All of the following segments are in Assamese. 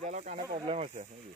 নাকিডালৰ কাৰণে প্ৰব্লেম হৈছে নেকি?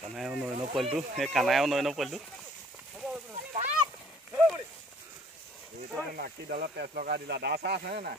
কানায়ো নয়ন পোৱালিটো সেই কানায়ো নয়ন পোৱালিটো নাকিডালত তেজ লগাই দিলা দা চা আছে নে নাই?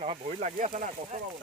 নহয় ভৰিত লাগি আছে না কষ্ট পাব।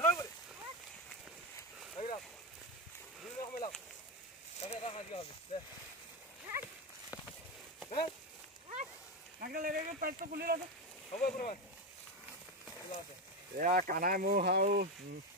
এয়া কানাই মোৰ আৰু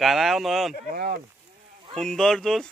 কানায়ো নয়ন নয়ন সুন্দৰ যুঁজ।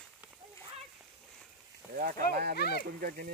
এয়া কানাই আজি নতুনকে কিনি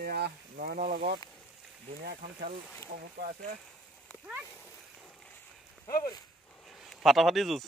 নয়নৰ লগত ধুনীয়া এখন খেল উপভোগ কৰাইছে। ফাটাফাটি যুঁজ।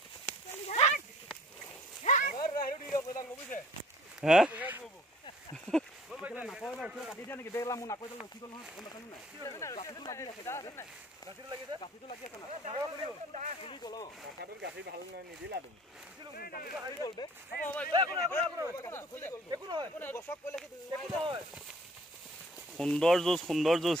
সুন্দৰ যুঁজ সুন্দৰ যুঁজ।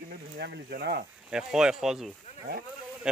কিন্তু ধুনীয়া মিলিছে ন 100 জোৰ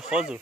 100 জোৰ।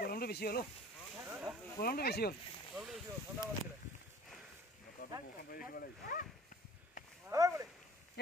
গৰমটো বেছি হ'ল গৰমটো বেছি হ'ল।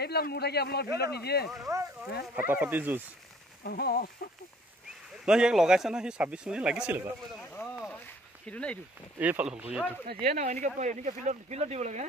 এইবিলাক মোৰ থাকি আপোনাৰ ফিল্ডত নিদিয়ে। ফাটাফাটি যুঁজ নহয় ইয়াক লগাইছে নহয় সি 26 মিনিট লাগিছিল বাৰু সেইটো নাই এইটো এইফালে হ'ল যিয়ে নহয় এনেকৈ ফিল্ডত দিব লাগে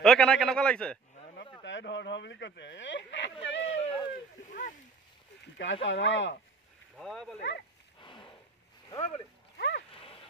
ঐ কানাই কেনেকুৱা লাগিছে?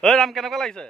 ঐ ৰাম কেনেকুৱা লাগিছে?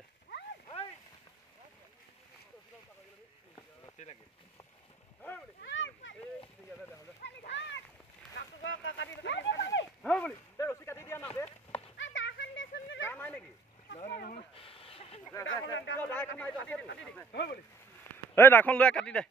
এই দাখন লৈ কাটি দে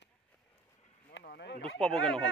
দুখ পাবগে নহ'লে।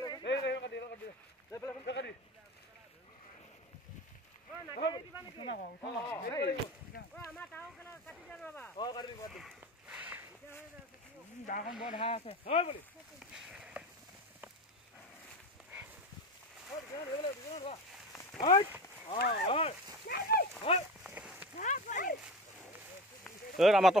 ৰামাতো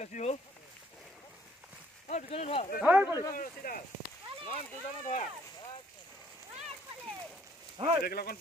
বেছি হ'ল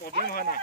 প্ৰব্লেম হয় না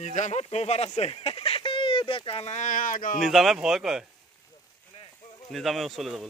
নিজামত ক'ৰবাত আছে নিজামে ভয় কৰে নিজামে ওচৰলৈ যাব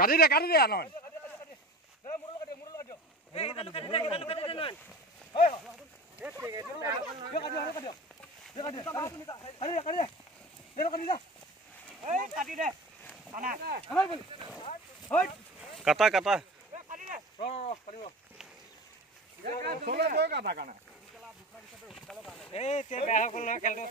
কাটি দে আনন্দ কাটা কাটা কাটি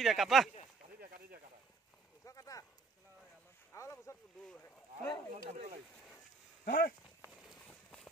দে কাটা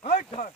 হাই ধর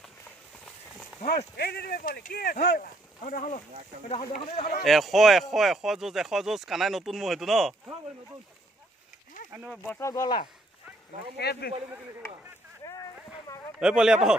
ধর এই যে বলে কি আছে আমরা হলো এটা হলো 100 যুঁজ কানাই নতুন মোৰ সেইটো ন নতুন আনো বছৰ গলা এই পলিয়া তো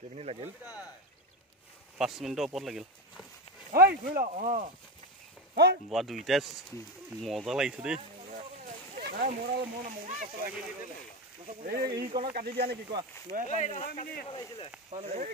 কেইমিনিট লাগিল 5 মিনিটৰ ওপৰত লাগিল হেই ঘুইলা বা দুইটাই মজা লাগিছে দেই এইকণত কাটি দিয়া নেকি কোৱা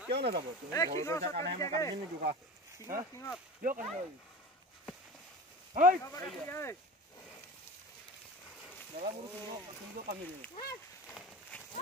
কিয় নাযাব তুমি কাটি দিম নেকি কোৱা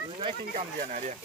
দুইটাই কিং কাম দিয়া নাই দিয়া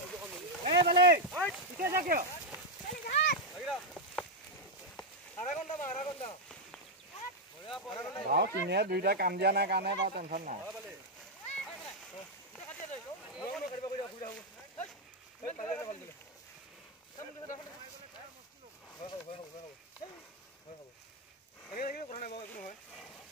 বাৰু তিনিয়ে দুইটা কাম দিয়া নাই কাৰণে বাৰু টেনশ্যন নাই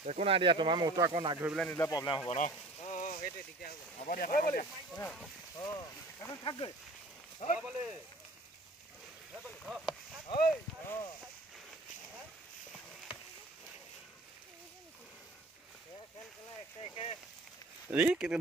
একো নাই দিয়া তোমাৰ মোৰটো আকৌ নাক ধৰি পেলাই নিলে প্ৰব্লেম হ'ব ন হ'ব দিয়া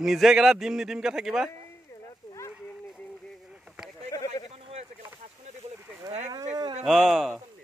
নিজে কেলা দিম নিদিমকে থাকিবা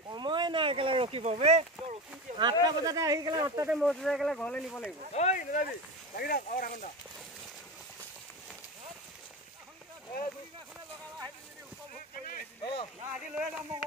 সময় নাই একেলগে ৰখিব বে 8টা বজাতে আহি গেলে 8টাতে মই যাই গেলে ঘৰলে নিব লাগিব ওই নাযাবি লাগি থাক আৰু আগন্ডা আজি লৈ যাম মই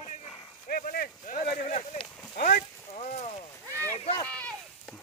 এই বলে এই গাড়ী বলে হাই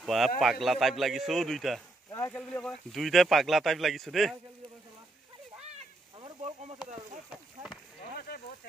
বা পাগলা টাইপ লাগিছে দুইটা খেল বুলি কয় দুইটাই পাগলা টাইপ লাগিছে দেই আমাৰ বল কম আছে তাৰ বহুত